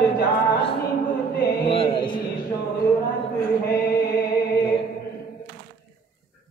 ہر جانب تیری شہرت ہے.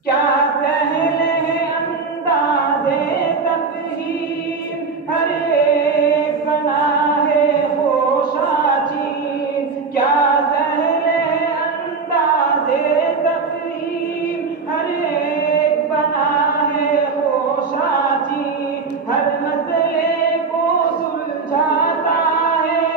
کیا سہل ہے اندازے تفہیم، ہر ایک بنا ہے خوشاچین. کیا سہل ہے اندازے تفہیم، ہر ایک بنا ہے خوشاچین. ہر مسئلے کو سلجھاتا ہے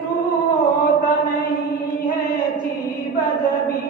تو ہوتا نہیں ہے چی بجبی.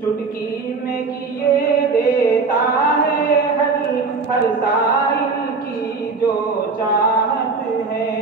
چٹکی میں کیے دیتا ہے حل ہر سائل کی جو چاہت ہے.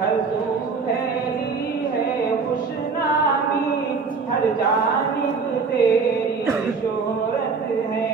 ہر سو پھیلی ہے خوش نامی، ہر جانب تیری شہرت ہے.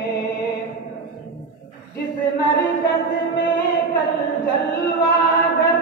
جس مرکز میں کل جلوہ گر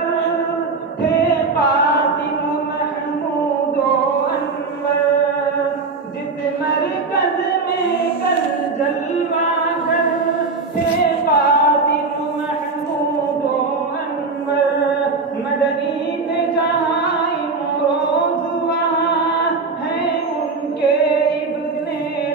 تھے قاسم محمود و انور، جس مرکز میں کل جلوہ گر تھے قاسم محمود و انور، مدنی تھے جہاں امروز وہاں ہیں ان کے ابن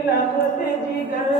لفظ جگر.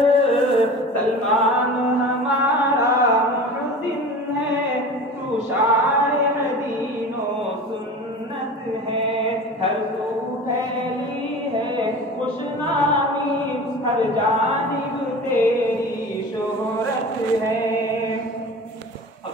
سلمان ہمارا محسن ہے، تو شارع دین و سنت ہے. ہر سو پھیلی ہے خوش نامی، ہر جانب تیری شہرت ہے.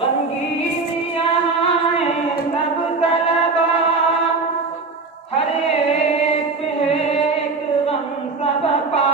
غمگین یہاں ہیں سب طلبا، ہر ایک پہ ایک غم سب پا.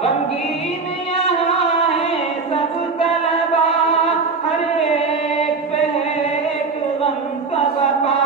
غمگین یہاں ہیں سب طلبا، ہر ایک پہ ایک غم سب پا.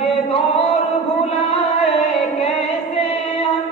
یہ دور بھلائے کیسے ہم،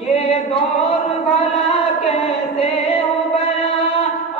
یہ دور بھلا کیسے ہو گیا.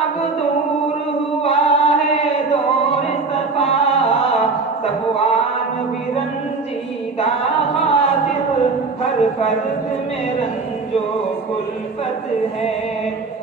اب دور ہوا ہے دور صفا، صفوان بھی رنجیدہ خاطر. ہر فرد میں رنج و کلفت ہے،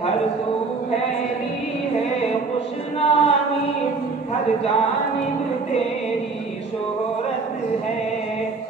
ہر سو پھیلی ہے خوش نامی، ہر جانب تیری شہرت ہے.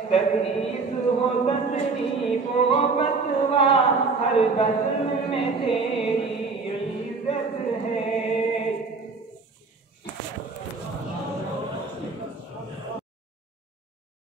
تدریس ہو تصنیف و فتویٰ، ہر بزم میں تیری عزت ہے.